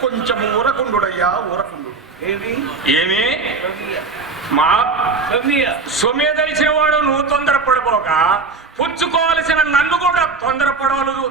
కొంచెం ఊరకుండుడయ్యా ఊరకుండు. ఏమి మా సొమ్య తెలిసిన వాడు నువ్వు తొందరపడిపోక పుచ్చుకోవాల్సిన నన్ను కూడా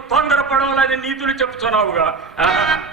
తొందరపడవాలని నీతులు చెప్తున్నావుగా.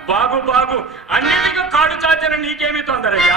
బాగు బాగు అన్నిటికీ కాడు చాచిన నీకేమి తొందరయ్యా?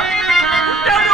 పుట్టాడు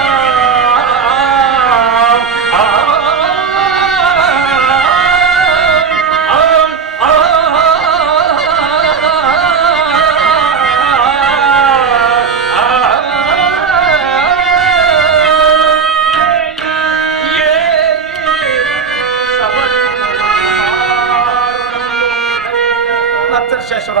నరసేశ్వర,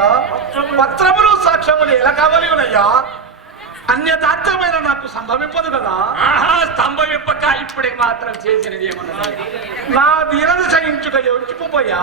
పత్రములు సాక్ష్యములు ఎలా కావాలి ఉన్నాయా? అన్యదాత్రమైన నాకు సంభవింపదు కదా. సంభవింపక ఇప్పటికి మాత్రం చేసినది ఏమన్నా? నా దీనద సహించుక యోచించిపోయా.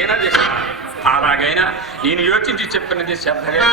ఏనది అలాగైనా నేను యోచించి చెప్పినది శ్రద్ధగా.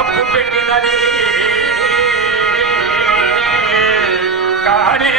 అప్పు పెట్టినది కానీ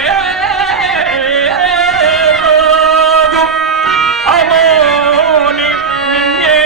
అమోని నిన్నే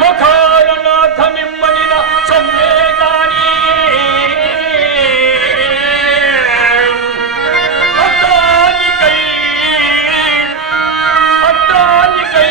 ముఖాలనాథమిమ్మడిన సొమ్మే గాని అద్దానికై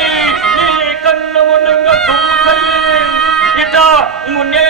నీ కన్నమునంగ తుమ్ముకలి ఇట మునే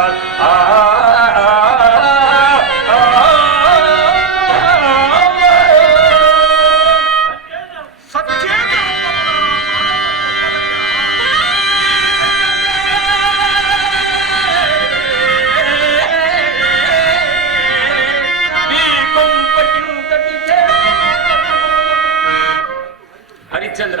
హరిశ్చంద్ర,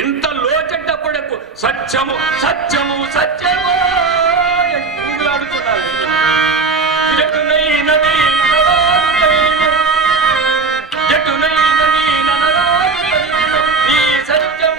ఇంత లోచెట్టప్పుడకు సత్యము సత్యము సత్యము ఊగులాడుతున్నారు. నీ సత్యం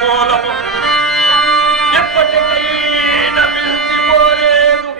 మూలము ఎప్పటికైనా మించిపోలేదు.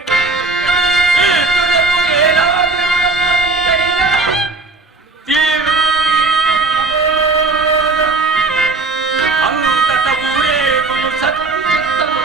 అంతట ఊరేగును సత్చిత్తము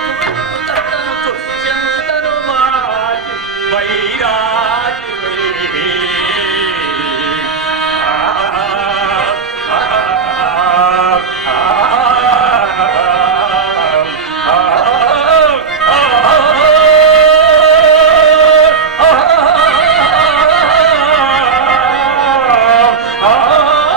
చెంతను మాటి వైరాగి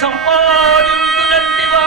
సంపాదించునంటివా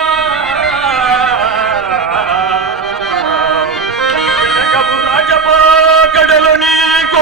రాజపాకడలు నీకు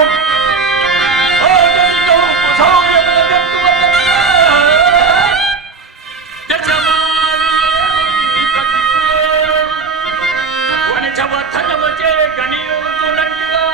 వనిచవధనమచే గణియుతునంటివా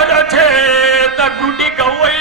అరచేత గుడి గవ్వై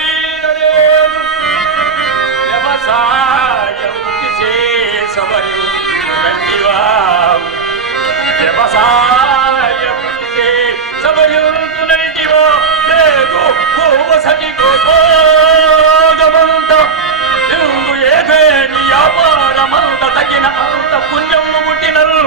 తగిన అంత పుణ్యము పుట్టినరు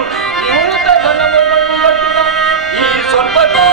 నూత ధనము ఈ స్వల్పతో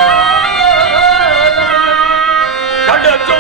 గడచు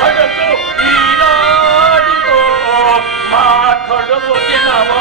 గడచు ఈనాటితో మా కడుపు తినమా.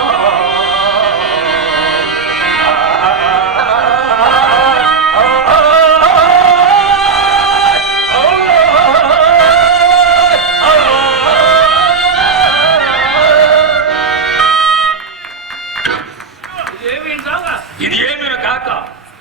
ఇది ఏమైనా కాక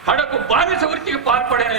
కడకు బానిస వృత్తికి పాల్పడేది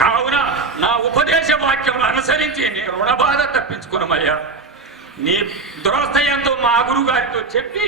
కావున నా ఉపదేశ వాక్యం అనుసరించి నీ రుణబాధ తప్పించుకున్నామయ్యా. నీ దురస్థయంతో మా గురువు గారితో చెప్పి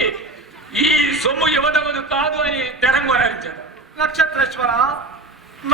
ఈ సొమ్ము ఇవ్వదవదు కాదు అని తెరంగొనరించారు. నక్షత్రేశ్వర,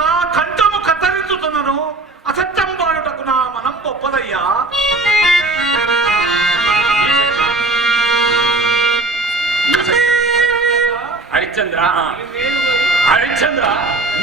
నా కంఠము కత్తరించుతున్నను అసత్యం వాడుటకు నా మనం గొప్పదయ్యా.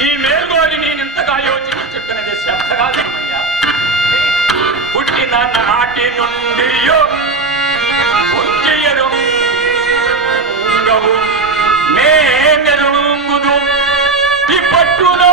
నీ మేల్గోని నేనింతగా యోచించి చెప్పినది శ్రద్ధగా వినమయ్యా. పుట్టిన నాటి నుండి నేనెరుంగుదు ఇప్పట్టులో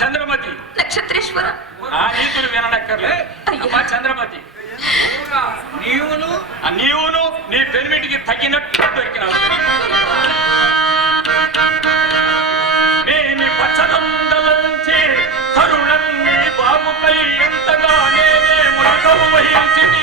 చంద్రమతి నక్షత్రేశ్వర ఆ నీతులు విననక్కర్లే. అమ్మా చంద్రమతి, నీవును నీ పెనిమిటికి తగినట్టు దొరికినావు. నేను పచ్చనందలంచి తరుణన్ని బాబుపై ఎంతగా నేనే మునకము వహించింది.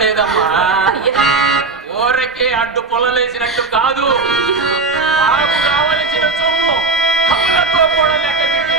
లేదమ్మా, ఊరకే అడ్డు పొలలేసినట్టు కాదు. నాకు కావలసిన సొమ్ము కళ్ళతో కూడా లెక్క పెట్టి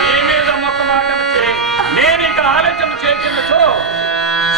నీ మీద మొక్క మాట నేను ఇక ఆలోచన చేసినచో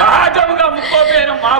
సహజముగా ముక్కోపోయిన మా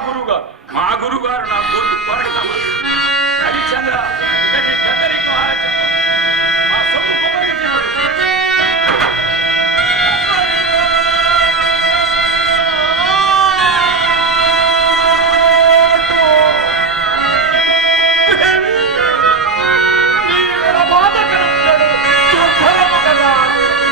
గురుగారు నా కోర్టు పోరాడతామా. హరిచంద్ర ఇక నీ పెద్దరికం ఆలోచన మా సొమ్ము పొగరించినాడు.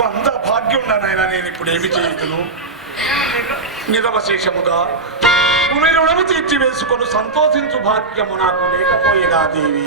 బంధ భాగ్యుండనైనా నేను ఇప్పుడు ఏమి చేయుదును? నిరవశేషముగా భూమి రుణము తీర్చి వేసుకొని సంతోషించు భాగ్యము నాకు లేకపోయేదా దేవి?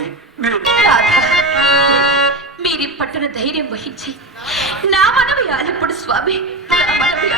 మీరి పట్టున ధైర్యం వహించి నా మనవి ఆలప్పుడు స్వామి, నా మనవి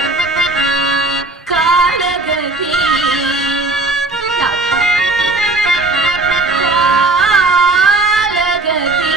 కాలగతి కాలగతి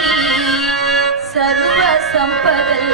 సర్వ సంపదల్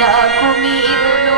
నాకు మీరును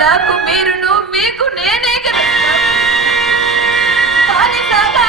నాకు మీరును మీకు నేనే కదా పాలిసాగా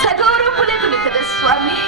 సగౌరవులకును కదా స్వామి.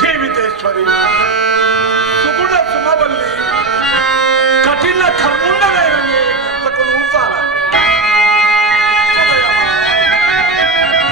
జీవితేశ్వరి సుగుణ సుమవల్లి కఠిన కర్ముండలైన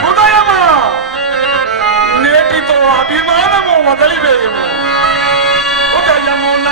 హృదయమా నేటితో అభిమానము వదిలివేయము. ఉదయమున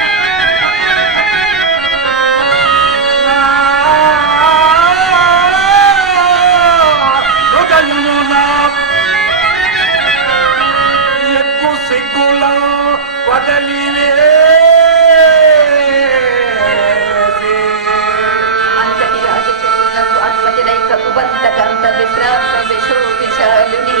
అంతటి రాజచంద్రులకు అధ్వజనైకకు బంధకంత విశ్రాంత విశోభిశాలుని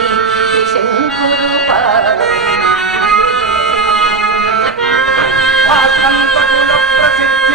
శంకురు ప్రసిద్ధి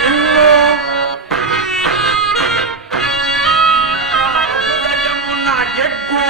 నిన్ను ఎగ్గు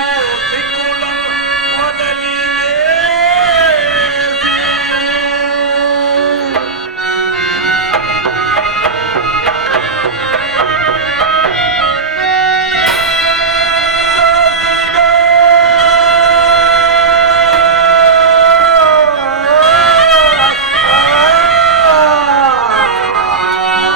సిగ్గులను వదిలివేసి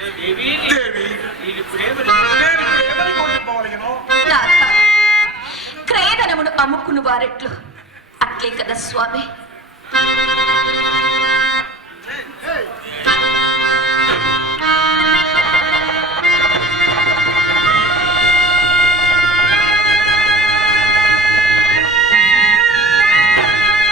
దేవి నేను ప్రేమని కోల్పోవలేను. నాథ, క్రయధనమును అమ్ముకున్న వారెట్లు అట్లే కదా స్వామి.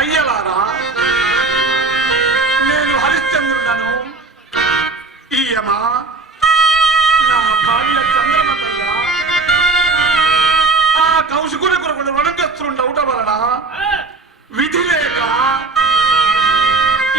అయ్యలారా, నేను హరిశ్చంద్రుడను. ఈయమా నా భార్య చంద్రమతయ్య. ఆ కౌశికుని కొరకు రుణగ్రస్తులుండవుట వలన విధి లేక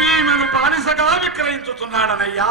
ఈమెను బానిసగా విక్రయించుతున్నాడనయ్యా.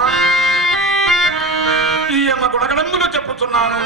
ఈయమ గుణగణములు చెప్పుతున్నాను,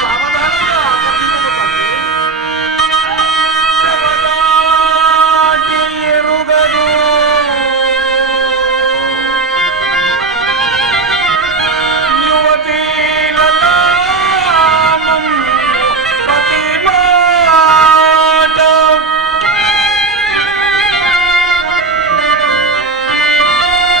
సావధానంగా ఆకర్షించుకుంటుంది.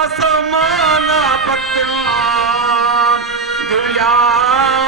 అసమాన భక్తి దివ్యానురక్తి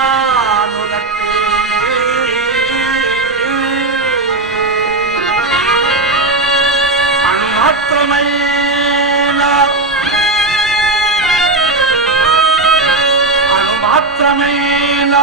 అణుమాత్రమైన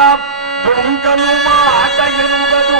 బొంకను మాట ఎరుగదు.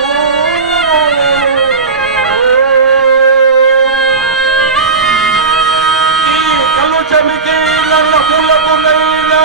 నలుపులకునైనా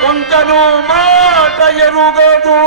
కొంచెను మాట ఎరుగదు.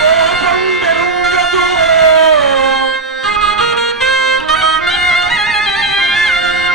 కోపం ఎరుగదు.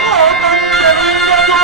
కోపం ఎరుగదు.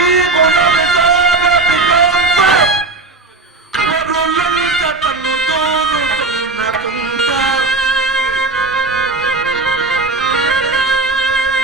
ఈ గుణవిధాన వికాస వరులంత తను దూరుతున్న తుంత.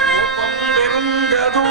కోపం ఎరుగదు.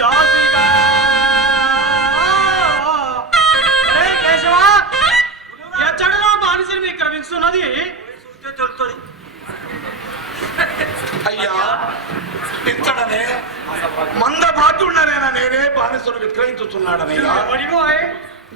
దాసిగా కేశవ ఎచ్చడలో బానిసని విక్రమిస్తున్నది అయ్యా ఇచ్చడనే మందబాటున్ననేనా నేనే బానిసను విక్రయించుతున్నాడనయ్యా. ఎవరివోయ్?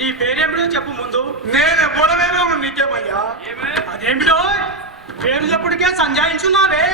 నీ పేరేమిటో చెప్పు ముందు. నేను ఎవడనేనో నీకేమయ్యా? అదేమిటో పేరు చెప్పుడికే సంజాయించున్నావే,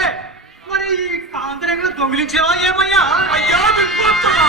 మరి ఈ కాంతరేఖలు దొంగిలించేవా ఏమయ్యా? అయ్యా విప్పొస్తున్నా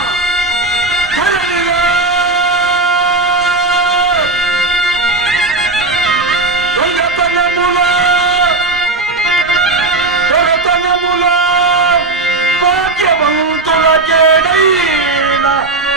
భాగ్యవంతులకేడైనా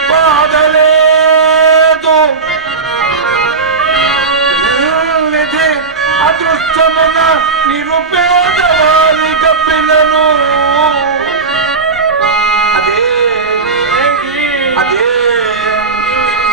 బాధలేదు, నిధి అదృష్టమున నిరుపేదవారి కప్పినను. అదే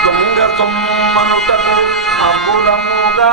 దొంగ సొమ్మనుటకు అపురముగా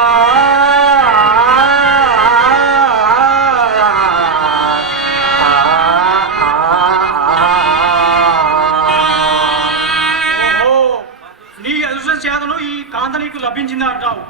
నీ అదృష్ట చేతను ఈ కాంత నీకు లభించింది అంటావు.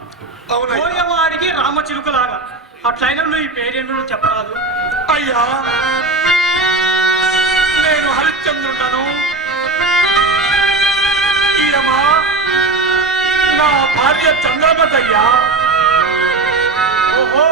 అవునయ్యా. పోయేవాడికి రామచిలుకలాగా అట్లయినా నువ్వు ఈ పేరేంటో చెప్పరాదు. అయ్యా నేను హరిశ్చంద్రుడను. ఈయమా నా భార్య చంద్రమతయ్యా. ఓహో,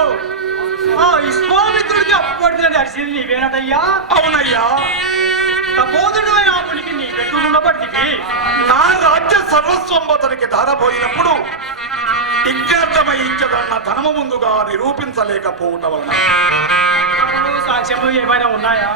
ఆ విశ్వామిత్రుడికి అప్పుడుదని అరిసింది నీవేనటయ్యా? అవునయ్యా. తపోదుడు ఆపునికి నీ పెట్టుకున్నప్పటికీ నా రాజ్య సర్వస్వం అతనికి ధారపోయినప్పుడు యజ్ఞార్థమై ఇచ్చదన్న ధనము ముందుగా నిరూపించలేకపోవటం వలన సాక్ష్యములు ఏమైనా ఉన్నాయా?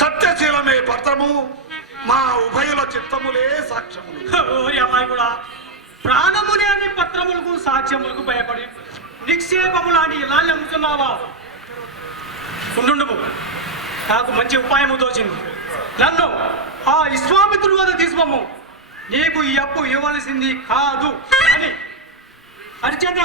సత్యశీలమే పత్రము, మా ఉభయుల చిత్తములే సాక్ష్యములు. ఓరి అమ్మాయి కూడా ప్రాణము లేని పత్రములకు సాక్ష్యములకు భయపడి నిక్షేపము లాంటి ఇలా నమ్ముతున్నావా? ఉండు, నాకు మంచి ఉపాయము తోచింది. నన్ను ఆ విశ్వామిత్రుడు వద్ద తీసుకోము, నీకు ఈ అప్పు ఇవ్వవలసింది కాదు అని హరిచంద్ర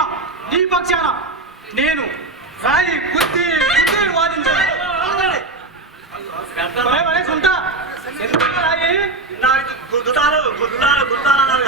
నీ పక్షాన నేను రాయి బుద్ధి వాదించాను.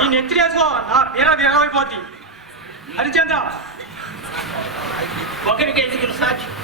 ఈ నెత్తి వేసుకో, నా పేర వేరైపోద్ది. హరిచంద్ర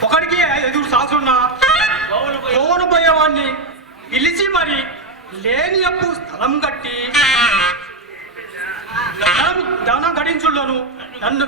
ఒకడికి ఎదురు సాసున్నా పోవను పోయేవాడిని పిలిచి మరి లేని అప్పు స్థలం కట్టి ధనం గడించుళ్ళను.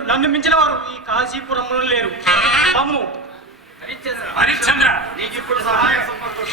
నన్ను మించిన వారు ఈ కాశీపురంలో లేరు. అమ్ము హరిశ్చంద్ర నీకు ఇప్పుడు సహాయ సంపత్తి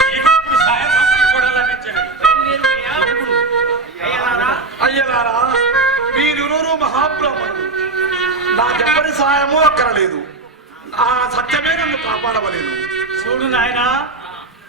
కూడా లభించినది. అయ్యలారా, మీరురు మహాబ్రాహ్మణుడు, నాకెవ్వరి సహాయము అక్కరలేదు. ఆ సత్యమే నన్ను కాపాడవలేదు. చూడు నాయనా,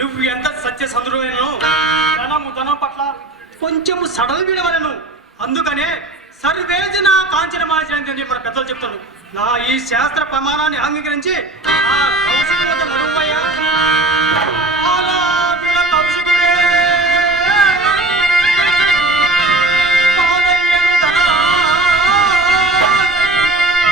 నువ్వు ఎంత సత్యసంధుడైనను ధనం పట్ల కొంచెము సడలు విడవలను. అందుకనే సర్వేజన కాంచన మాచని మన పెద్దలు చెప్తాను. నా ఈ శాస్త్ర ప్రమాణాన్ని అంగీకరించి ఆ కౌశికుడి వద్ద నడువయ్యా. అలాగున కౌశికుడే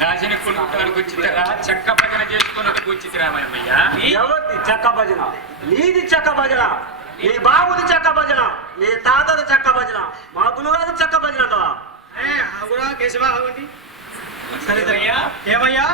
దాసిని కొనుక్కోడానికి వచ్చిరా, చెక్క భజన చేసుకున్నట్టు వచ్చిరా మామయ్య. ఎవరిది చెక్క భజన? నీది చెక్క భజన, నీ బాబుది చెక్క భజన, నీ తాతది చెక్క భజన, మా గురుగారు చెక్క భజన అంటవా? ఏమయ్యా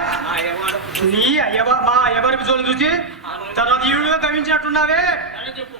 నీ మా అయ్యవారి జోలు చూసి తర్వాత ఈడుగా కవించినట్టున్నావే.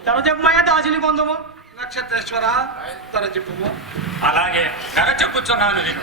తర్వాత చెప్పమయ్యా దాసిని కొందము. నక్షత్రేశ్వర తన చెప్పు. అలాగే కర చెప్పుచున్నాను నేను.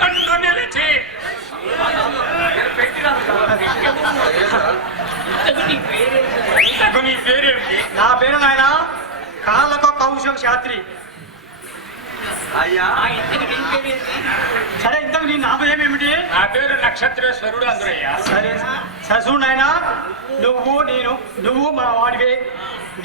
కంటు నిలిచి నీ పేరేమిటి? నా పేరు నాయన కాళ్ళకు కౌశం శాస్త్రి. అయ్యా సరే ఇంతకు నీ నామం ఏమేమిటి? నా పేరు నక్షత్రేశ్వరుడు అందురయ్య. సరే సరే చూడు నాయనా, నువ్వు మా వాడివే,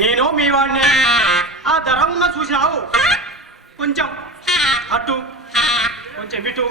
నేను మీ వాడిని. ఆ ధర ఉన్న చూసినావు, కొంచెం అటు కొంచెం ఇటు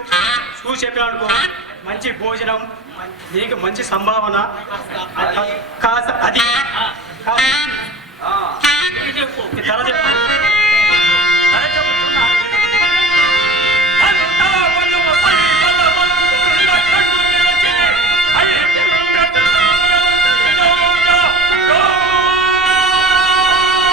చూసి చెప్పానుకో, మంచి భోజనం, నీకు మంచి సంభావన కాస్త అది ధర చెప్పు.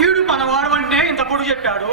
వీడు మనవాడు అంటే ఇంత పొడి చెప్పాడు,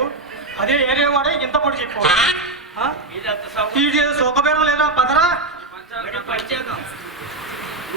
అదే ఏరే వాడే ఇంత పొడి చెప్పాడు. వీడు సోకబేరం లేదా పదరా?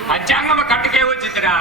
పంచాంగం కట్టుకే వచ్చిందిరా.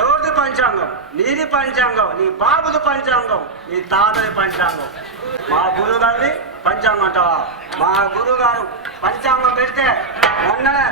ఎవరిది పంచాంగం? నీది పంచాంగం, నీ బాబుది పంచాంగం, నీ తాతది పంచాంగం. మా గురువు గారిది పంచాంగం అంటావా? మా గురువు గారు పంచాంగం పెడితే మొన్ననే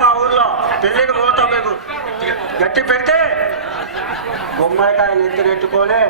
మా ఊర్లో పెళ్లికి పోతాం మీకు గట్టి పెడితే గుమ్మడికాయ నెత్తినెట్టుకోలే,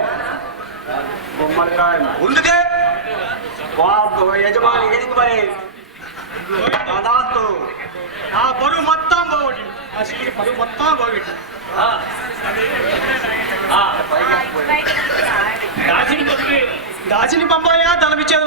గుమ్మడికాయ ముందుకే యజమాని ఎదిగి మరి దాదాపు ఆ బరువు మొత్తం పోగొట్టి, ఆ సీటు బరువు మొత్తం పోగొట్టి దాచిని పంపాయా తలపిచ్చేది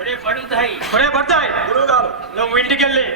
ఒరే పడతాయి. గురువుగారు నువ్వు ఇంటికి వెళ్ళి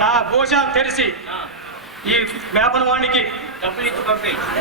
నా భోజనం తెరిచి ఈ వేపన వాడికి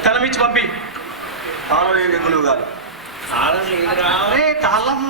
తలమిచ్చి పంపి. తాళం గురువు గారు తాళం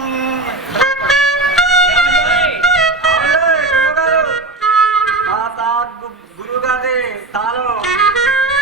గురువు గారి తాళం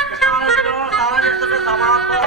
కృష్ణానదిలో తాళం ఇస్తుంటే సమాప్తం.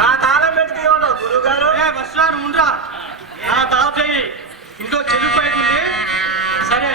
నా తాళం పెట్టి గురువు గారు వస్తున్నాను ఉండరా, నా తాత ఇంట్లో చెల్లిపోయింది. సరే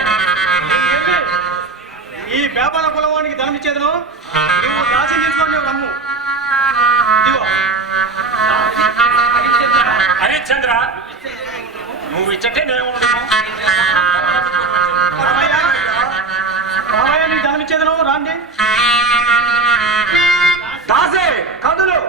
ఈ వ్యాపార కులవానికి ధనం ఇచ్చేదను, నువ్వు దాచి తీసుకొని నువ్వు రమ్ము. ఇదిగో హరిశ్చంద్ర, నువ్వు ఇచ్చటే నేను రామయ్య నీకు ధనం ఇచ్చేదను, రాండి. దాసే కదులు.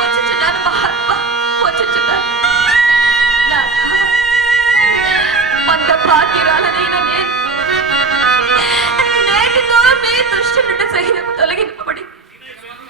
వచ్చుచున్నాను మహాత్మా, వచ్చుచున్నాను. నాథా, మంద భాగ్యురాలనైన నేను నేటితో మీ దృష్టి నుండి సహితం తొలగింపబడి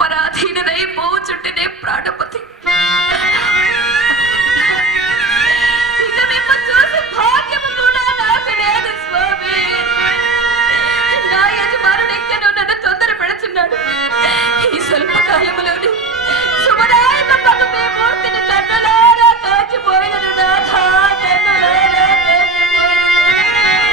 పరాధీననై పోవచుంటేనే ప్రాణపతి. ఇక మిమ్మ చూసి భాగ్యము కూడా నాకు లేదు స్వామి.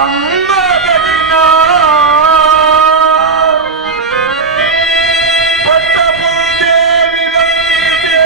కమ్మగడినా పట్టపుందేవి వన్నిదే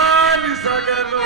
మానిసగలు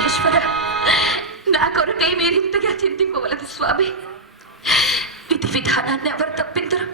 ఈశ్వర, నా కొరకై మీరింతగా చింతిపోవలదు స్వామి. విధి విధానాన్ని ఎవరు తప్పిందరు?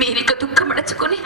మీరిక దుఃఖమడచుకొని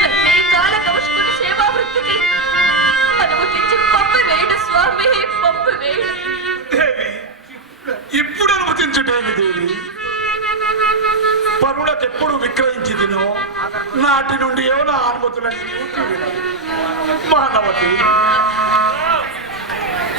నన్నే కాల కవచుకుని సేవావృత్తికి అనుమతించి పంపివేయడు స్వామి, పంపివేయడు. దేవి, ఇప్పుడు అనుమతించుటేమి దేవి? పరులకెప్పుడు విక్రయించి తినో నాటి నుండి ఏమైనా అనుమతులని మానవతి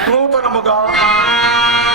నూతనముగా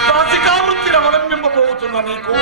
దాసికావృత్తిని అవలంబింపబోతున్న నీకు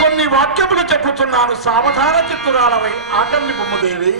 కొన్ని వాక్యములు చెప్పుతున్నాను. సావధాన చిత్తురాలవై ఆకర్ణిపము దేవి.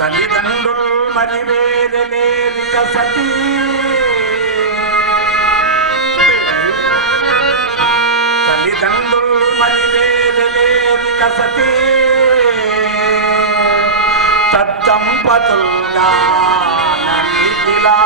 తల్లిదండ్రులు మరి వేరలేరిక సతీ తల్లిదండ్రులు మరి వేరలేరిక సతీ తత్తంపతుల్గా నన్నికిలా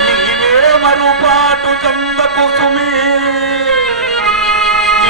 నీవే మరుపాటు చందకు సుమీ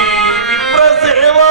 ఈ విప్రసేవా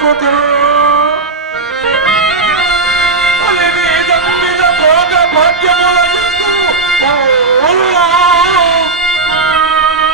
కృతి భోగ భాగ్యములందు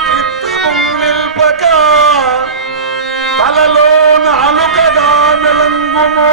చిత్తము నిల్పక తలలో నాలుకగా మెలంగుము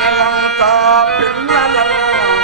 నెలంతా పిల్లలను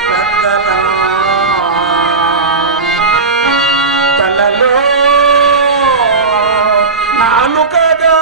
పెద్దలను తలలో నాలుకగా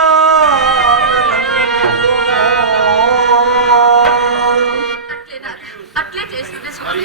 అట్లే చేసింది స్వామి.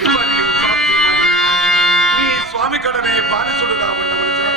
నీ స్వామి కడనే బానిసుడుగా ఉండవలసిన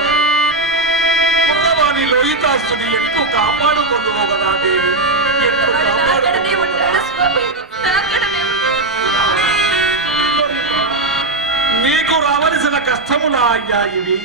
కుర్రవాణి లోహితాస్తుని ఎక్కువ కాపాడుకుందువు కదా దేవి, ఎక్కువ నాకడనే ఉంటాడు స్వామి, నాకడనే ఉంటాడు. నీకు రావలసిన కష్టములా అయ్యా ఇవి,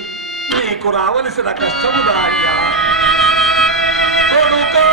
నీకు రావలసిన కష్టములా అయ్యా కొడుకా.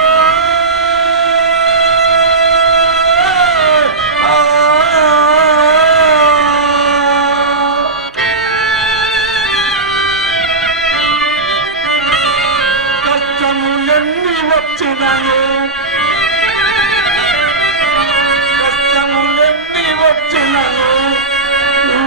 కష్టములెన్ని వచ్చినను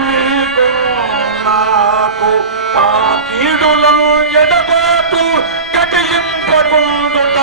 నీకు నాకు ఆ కీడులను ఎడబాటు కటింపకుండుట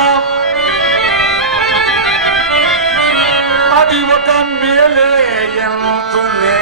అది ఒక మేలే ఎంతునే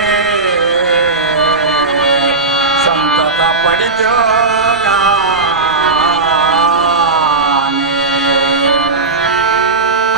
సంతత పడితోగా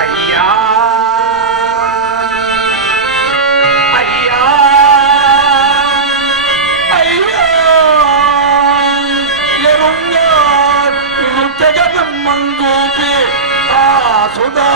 అయ్యా అయ్యా అయ్యా ఎరుంగా ఇను తెగనమ్మందూపి ఆ సుధా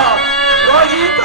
రోహిత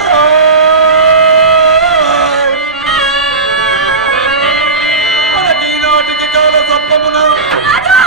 మనకి నాటికి కాల సప్పమున రాజా!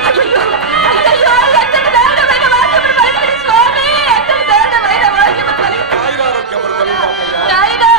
అయ్యయ్యో! అయ్యయ్యో! ఎంతటి దారుణమైన వాక్యములు పలికిన స్వామి! ఎంతటి దారుణమైన వాక్యములు పలికిన ఆయురారోగ్యములు కలుగుతామయ్యా. నాయనా,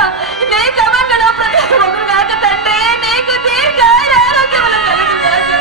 నీకు అమంగళం ప్రతికూలములు కాక తండ్రి, నీకు దీర్ఘాయురారోగ్యములు కలుగుగాక.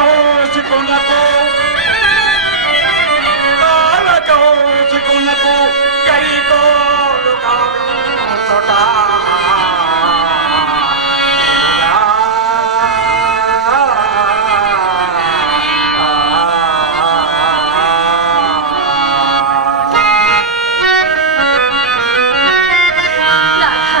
నాథా,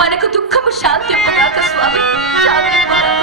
మనకు దుఃఖము శాంతింపుగాక స్వామి, శాంతింపుగాక.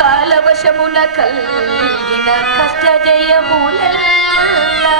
కాలవశమున కలిగిన కష్ట జయములెల్లా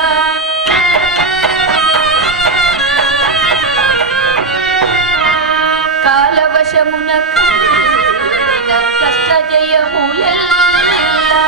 కాలవశమున కలిగిన కష్ట జయములెల్లా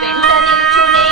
వెంట నిల్చునే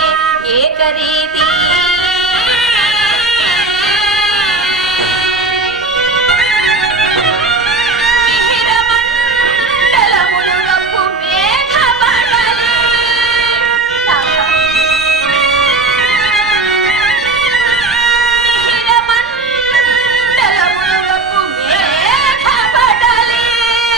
ఏకరీతి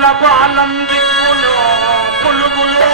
పాల పాలం దిక్కులో పులుగులు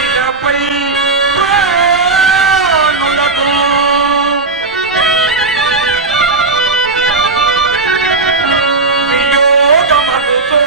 ఇలపై ప్రాణులకు వియోగమగుతో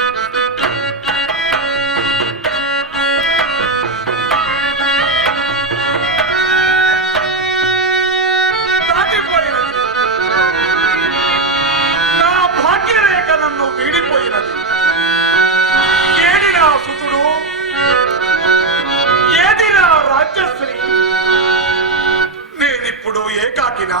ఏకాకినా?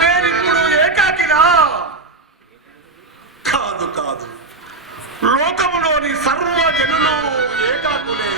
నేనిప్పుడు ఏకాకినా? కాదు కాదు, లోకములోని సర్వ జనులు ఏకాకులే.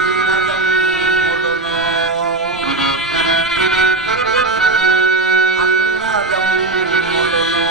అన్నదమ్ములును, అన్నదమ్ములును,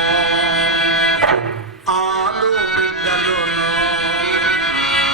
ఆలు బిడ్డలును,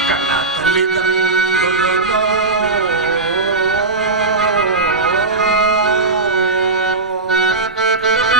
కన్న తల్లిదండ్రులును,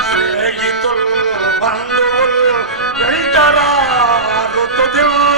స్నేహితులు బంధువులు వెంటరారు తుదివో.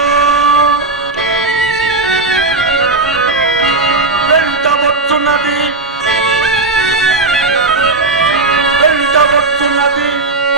వెంట వచ్చున్నది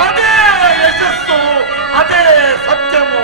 అదే యశస్సు, అదే సత్యము.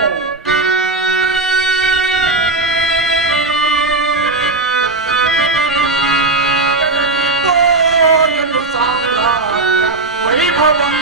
పోయెను సామ్రాజ్య వైభవం,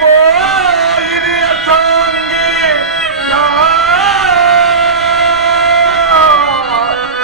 కదలిపోయిరి అర్థాంగి నా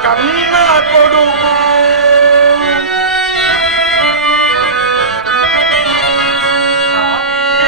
కన్న కొడుకు.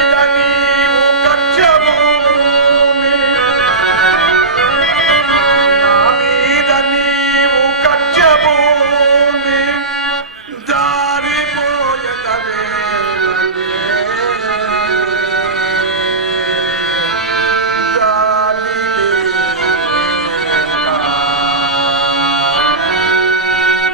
ఇద నీవు కచ్చభూమి, నా మీద నీవు కచ్చభూమి, జారిపోయెదవేళనే, జాలి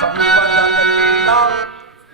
సంపదలెల్లా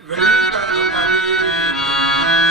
వెంటను మరి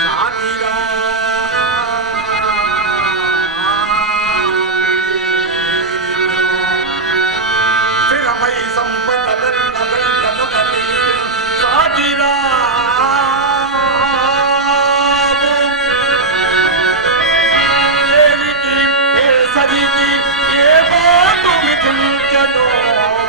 సాగిరా. స్థిరమై సంపదలెల్ల వెంటను మరి సాగిరా. ఏరికి ఏ సరికి ఏ బాటు విధించనో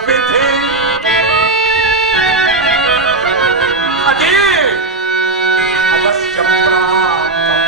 విధి, అది అవశ్యం ప్రాప్తం.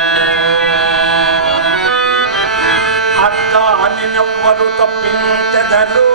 అద్దాని నవ్వరు తప్పించెదరు.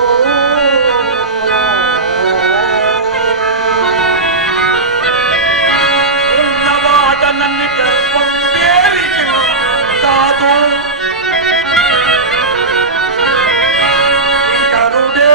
ఉన్నవాడ నన్ను గర్వం పేరికి కాదు. గరుడే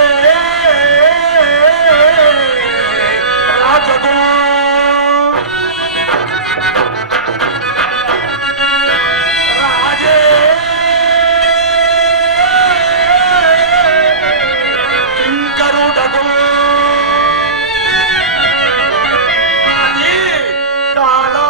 రాజగు, రాజే కింకరుడగు. అది కాలానుకూలం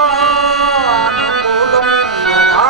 కదా.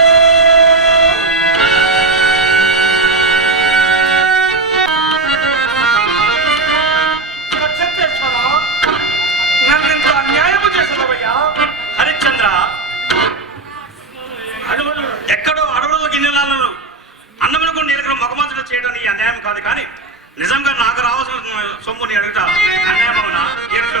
నిజంగా నాకు రావాల్సిన సొమ్ముని అడుగుతా అన్యాయం అవునా? ఎట్లు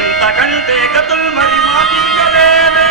ఇంతకంటే గతులు మరి మాకింకలేదే.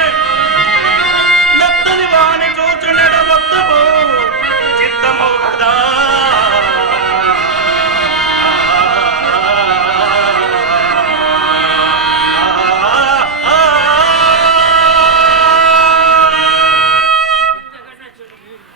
మెత్తని వాణి చూచు నెడవద్దు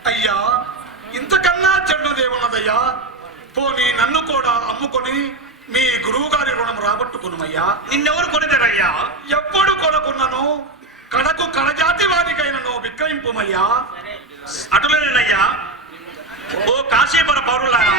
అయ్యా ఇంతకన్నా చెడ్డదేమున్నదయ్యా? పోనీ నన్ను కూడా అమ్ముకొని మీ గురువు గారి రుణం రాబట్టుకున్నామయ్యా. నిన్నెవరు కొనిదరయ్యా? ఎప్పుడు కొనుక్కున్నాను? కడకు కడజాతి వారికైనను విక్రయింపుమయ్యా. అటులేనయ్యా. ఓ కాశీపుర పౌరులారా,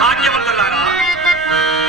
భాగ్యవంతులారా,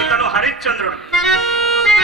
ఇతను హరిశ్చంద్రుడు.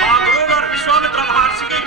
మా గురువు గారు విశ్వామిత్ర మహర్షికి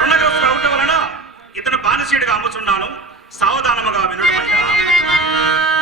రుణగ్రస్తుడు అవటం వలన ఇతను బానిసీడుగా అమ్ముచున్నాను. సావధానముగా వినుడమయ్యా.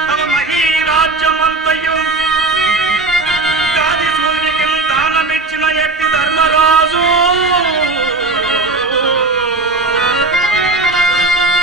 తమ మహీరాజ్యమంతయు గాది సూర్యునికి దానమిచ్చిన ఎట్టి ధర్మరాజు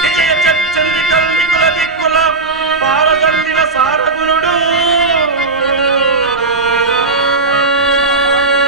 విజయ చంద్రికల్ దిక్కుల దిక్కుల పారదల్లిన సారగుణుడు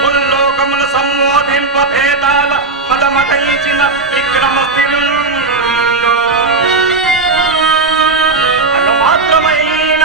ముల్లోకముల సంమోదింప భేదాల మదమదయించిన విక్రమస్థిరుడు మాత్రమైన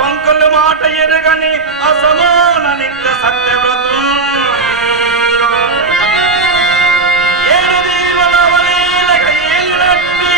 వంకులు మాట ఎరుగని అసమాన నిత్య సత్యవ్రతు ఏడు దీవనవలీలక ఏలినట్టి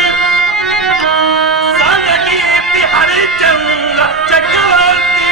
సాగకీర్తి హరిశ్చంద్ర చక్రవర్తి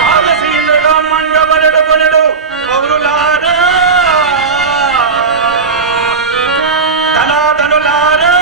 పాదశీలుగా మంగబరుడు కొనుడు పౌరులారా, ధనాధనులారా,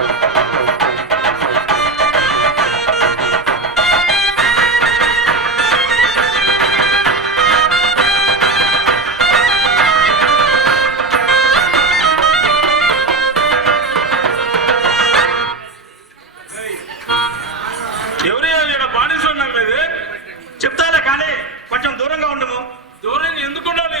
చెప్తాలే కానీ కొంచెం దూరంగా ఉండము. దూరంగా ఎందుకుండాలి?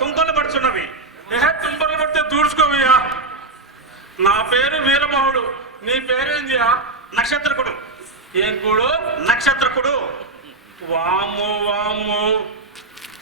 తుంపలు పడుతున్నవి. తుంపలు పడితే దూడ్చుకోవయ్యా. నా పేరు వీరమోహుడు. నీ పేరేందియా? నక్షత్రకుడు. ఏం కూడు? నక్షత్రకుడు. వాము వాము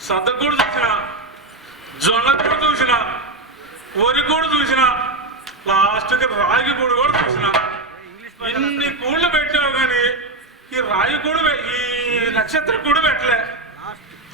సద్దగూడు చూసిన, జొన్నగూడు చూసిన, వరిగూడు చూసిన, లాస్ట్కి రాగి గూడు కూడా చూసిన. ఇన్ని కూళ్ళు పెట్టావు కానీ ఈ రాయి గూడు ఈ నక్షత్ర గూడు పెట్టలే.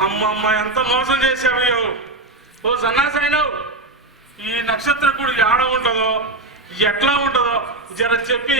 అమ్మమ్మ ఎంత మోసం చేసావయ్యో. ఓ సన్నాసైనావు. ఈ నక్షత్ర గూడు ఏడ ఉంటుందో ఎట్లా ఉంటుందో జర చెప్పి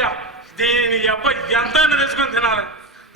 దీని అబ్బాయి ఎంత తెచ్చుకొని తినాలి.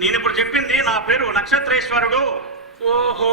నేను ఇప్పుడు చెప్పింది నా పేరు నక్షత్రేశ్వరుడు. ఓహో,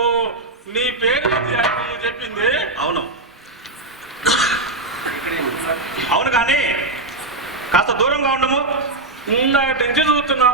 నీ పేరు ఏంటి అని నువ్వు చెప్పింది? అవును అవును కానీ కాస్త దూరంగా ఉండము. ఇందాక నుంచి చూస్తున్నా,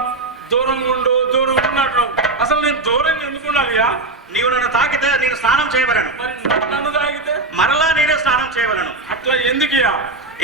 దూరంగా ఉండు దూరంగా ఉన్నట్టు. అసలు నేను దూరంగా ఎందుకు ఉండాలియా? నీవు నన్ను తాకితే నేను స్నానం చేయవలను, మరి నన్ను తాగితే మరలా నేనే స్నానం చేయవలను. అట్లా ఎందుకుయా?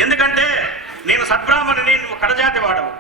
ఎందుకంటే నేను సద్బ్రాహ్మణుని, నువ్వు కడజాతి వాడవు.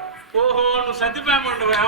ఓహో, నువ్వు సత్యప్రేమండువా?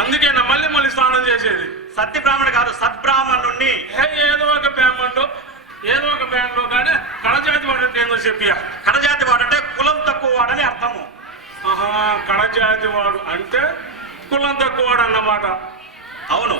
అందుకేనా మళ్ళీ మళ్ళీ స్నానం చేసేది? సత్య బ్రాహ్మణుడు కాదు, సద్బ్రాహ్మణుణ్ణి. ఏదో ఒక పేమండు, ఏదో ఒక బ్యాండ్లో కానీ కళజాతి వాడు అంటే ఏందో చెప్పియా. కడజాతి వాడంటే కులం తక్కువ వాడని అర్థము. ఆహా, కళజాతి వాడు అంటే కులం తక్కువ వాడు అన్నమాట. అవును.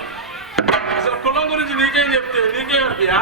అసలు కులం గురించి నీకేం చెప్తే నీకేమయ్యా?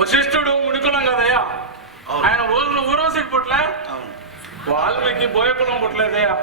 వశిష్ఠుడు మునికులం కదయ్యా, ఆయన ఊర్వశికి పుట్టలే, వాల్మీకి బోయకులం పుట్టలేదయ్యా.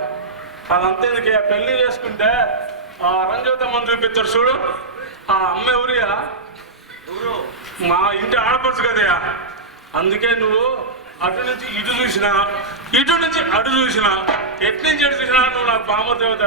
అదంతా ఎందుకయ్యా? పెళ్లి చేసుకుంటే ఆ రంజోతమ్మని చూపిస్తారు చూడు, ఆ అమ్మ ఎవరియా? మా ఇంటి ఆడపడుచు కదయ్యా. అందుకే నువ్వు అటు నుంచి ఇటు చూసినా, ఇటు నుంచి అటు చూసినా, ఎటు నుంచి ఎటు చూసినా నువ్వు నాకు బామ్మ దేవత.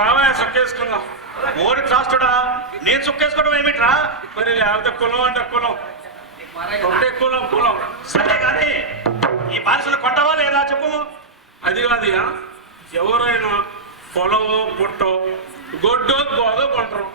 రావా సొక్కేసుకుందాం. ఓడి రాష్ట్రుడా, నేను చుక్కేసుకోవడం ఏమిట్రా? మరి లేకపోతే కులం అంటే కులం, ఒకటే కులం కులం. సరే కానీ ఈ బానిసలు కొంటావా లేదా చెప్పు. అది కాదుయా, ఎవరైనా పొలమో పుట్టో గొడ్డో గోదో కొంటారు.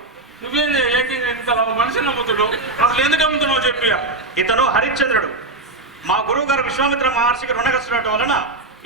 నువ్వేం ఏకంగా ఇంత మనిషిని నమ్ముతుడు, అసలు ఎందుకు అమ్ముతున్నావు చెప్పియా? ఇతను హరిశ్చంద్రుడు, మా గురువు గారు విశ్వామిత్ర మహర్షికి రుణగస్తున్నట్టు వలన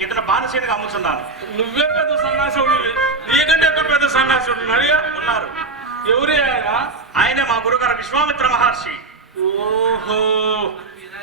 ఇతను బానిసీనిగా అమ్ముతున్నాను. నువ్వే పెద్ద సన్యాసుడు, నీకంటే ఎక్కువ పెద్ద సన్యాసుడు అడిగా ఉన్నారు. ఎవరి ఆయన? ఆయనే మా గురువు గారు విశ్వామిత్ర మహర్షి. ఓహో,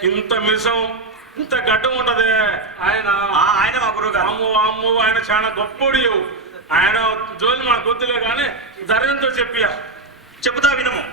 ఇంత మిసం ఇంత గడ్డం ఉంటదే ఆయన. ఆయన మా గురువు గారు. అమ్ము అమ్ము, ఆయన చాలా గొప్పోడు. ఆయన జోలి మనకు గుర్తులే కానీ ధైర్యంతో చెప్పియా. చెబుతా వినము.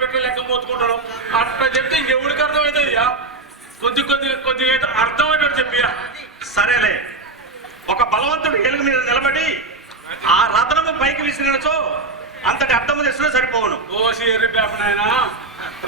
పెట్ట లెక్క మోతుకుంటాడు అట్లా చెప్తే ఇంకెవడికి అర్థమవుతుందియా కొద్దిగా అర్థమయ్యేటట్టు చెప్పియా. సరేలే, ఒక బలవంతుడు ఏలుగు మీద నిలబడి ఆ రథనము పైకి విసిరినచో అంతటి అర్థము తెచ్చినా సరిపోవును. ఓసి ఎర్రి పేప నాయన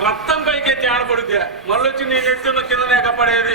రక్తం పైకి ఎత్తి ఆడపడుద్ది మళ్ళీ వచ్చి నేను ఎత్తున్న కింద లేకపోడేది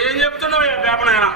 ఏం చెప్తున్నావు పేప నాయన?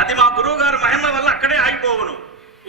అది మా గురువు గారు మహిమ వల్ల అక్కడే ఆగిపోవును.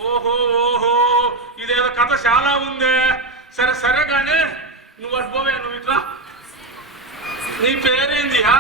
ఓహో ఓహో ఇదేదో కథ చాలా ఉందే. సరే సరే కానీ నువ్వు అటుపోవే, నువ్వు ఇట్లా. నీ పేరేందియా?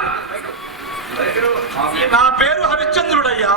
నా పేరు హరిశ్చంద్రుడయ్యా.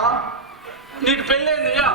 నీకు పెళ్ళేందియా?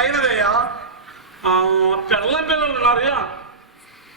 అయినదయ్యా. పిల్లలు ఉన్నారయ్యా?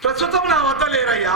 ప్రస్తుతం నా వద్ద లేరయ్యా.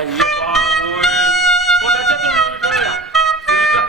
అయ్యో బాబోయ్. ఓ నక్షత్రం నువ్వు ఇట్లా.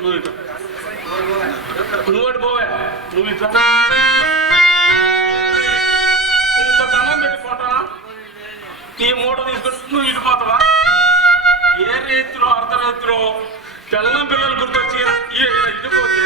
నువ్వు ఇట్లా నువ్వు అటు పోవే, నువ్వు ఇట్లా దండం పెట్టుకుంటానా? ఈ మూట తీసుకుని నువ్వు ఇటు పోతావా? ఏ రీతిలో అర్ధరాత్రిలో తెల్లం పిల్లలు గుర్తొచ్చి ఇటు పోతే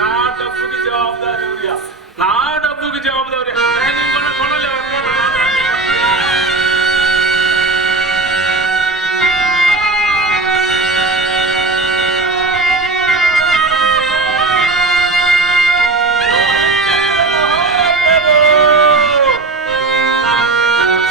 నా డబ్బుకి జవాబుదారి ఊరియా, నా డబ్బుకి జవాబుదారి కొనలేవు.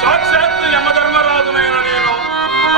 సాక్షాత్తు యమధర్మరాజునైనా నేను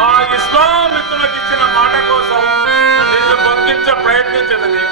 ఆ ఇస్లామిత్రులకు ఇచ్చిన మాట కోసం నిన్ను బొంకించ ప్రయత్నించదని.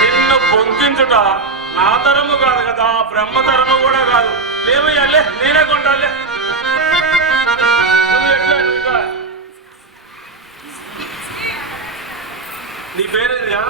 నిన్ను బొంకించుట నా తరము కాదు కదా, బ్రహ్మతరము కూడా కాదు. లేవయ్యాలే, నేనే కొంటాలే. నువ్వు ఎట్లా నువ్వు నీ పేరేందియా?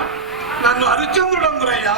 నన్ను హరిశ్చంద్రుడు అందురయ్యా.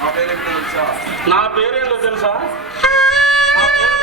నా పేరేందో తెలుసా? నా పేరు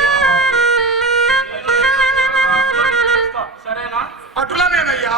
సరేనా? అటులనేనయ్యా.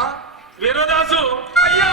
వీరదాసు, అయ్యా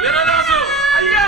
వీరదాసు, అయ్యా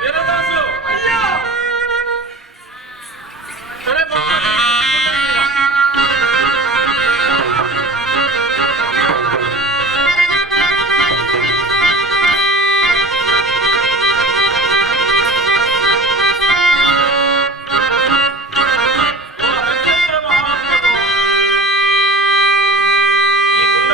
వీరదాసు. అయ్యా. సరే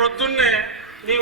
పొద్దున్నే నీ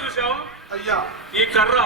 చూసావు? అయ్యా. ఈ కర్ర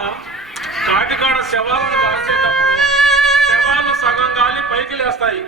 కాటికాడ శవాలను కాల్చేటప్పుడు శవాలు సగం గాలి పైకి లేస్తాయి.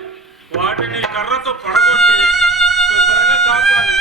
వాటిని కర్రతో పడగొట్టి శుభ్రంగా కాల్చాలి.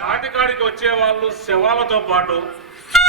కాటికాడికి వచ్చే వాళ్ళు శవాలతో పాటు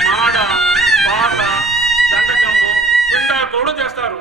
మాడ, పాత, దండకంబు, పిండాకుడు చేస్తారు.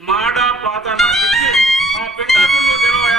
మాడ, పాత నాకిచ్చి ఆ పిండాకులు నువ్వు తినవా?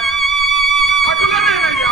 అటులనేనయ్యా.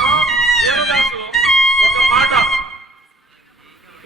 దేవదాసు, ఒక మాట,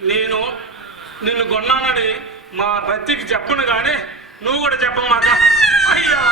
నేను నిన్ను కొన్నానని మా రత్తికి చెప్పను గాని నువ్వు కూడా చెప్పమాక. అయ్యా,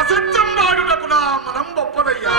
అసత్యం వాడుటకు నా మనం గొప్పదయ్యా.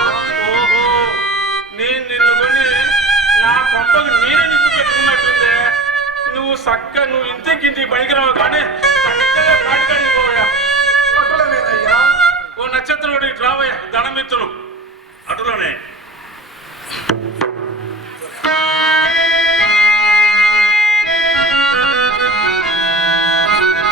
ఓహో, నేను నిన్ను కొని నా కొంపకు నేనే నిప్పు పెట్టుకున్నట్టుందే. నువ్వు ఇంటికి పనికిరావు కానీ చక్కగా కాటికాడికి పోయా. అటులనేనయ్యా. ఓ నక్షత్రుడు ఇటు రావయ్యా, ధనమిత్తును. అటులోనే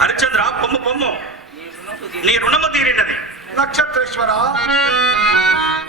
హరిశ్చంద్ర, పొమ్ము పొమ్ము, నీ రుణము తీరినది. నక్షత్రేశ్వర,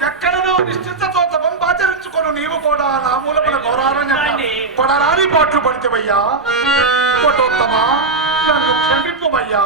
ఎక్కడనో నిశ్చితతో తపం ఆచరించుకొని నీవు కూడా నా మూలమున కొడరాని పాటలు పడితేవయ్యా. కోటోత్తమా, నన్ను క్షమింపుమయ్యా.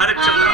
హరిశ్చంద్ర,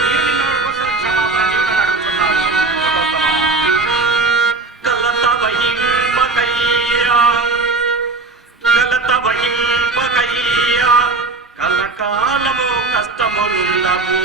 నీవు నిన్నటి కోసం క్షమాపణ నీవు అడుగుతున్నావు. గలత వహింపకయ్యా, గలత వహింపకయ్యా, కలకాలము కష్టములుండవు.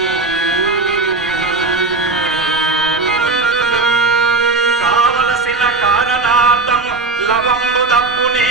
కావలసిన కారణార్థం లవంబు దప్పునే.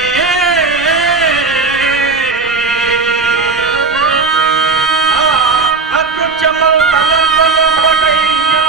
అకృత్యములు తలంపులు ఒకటయ్యా.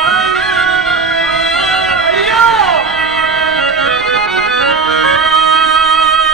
అయ్యా,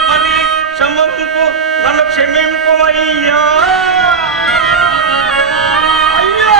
మరి క్షమింపు, నన్ను క్షమింపు అయ్యా. అయ్యా,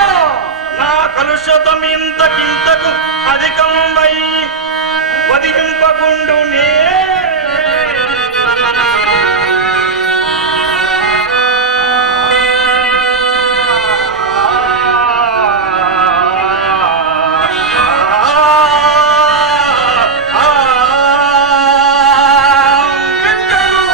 నా కలుషతం ఇంతకింతకు అధికం వై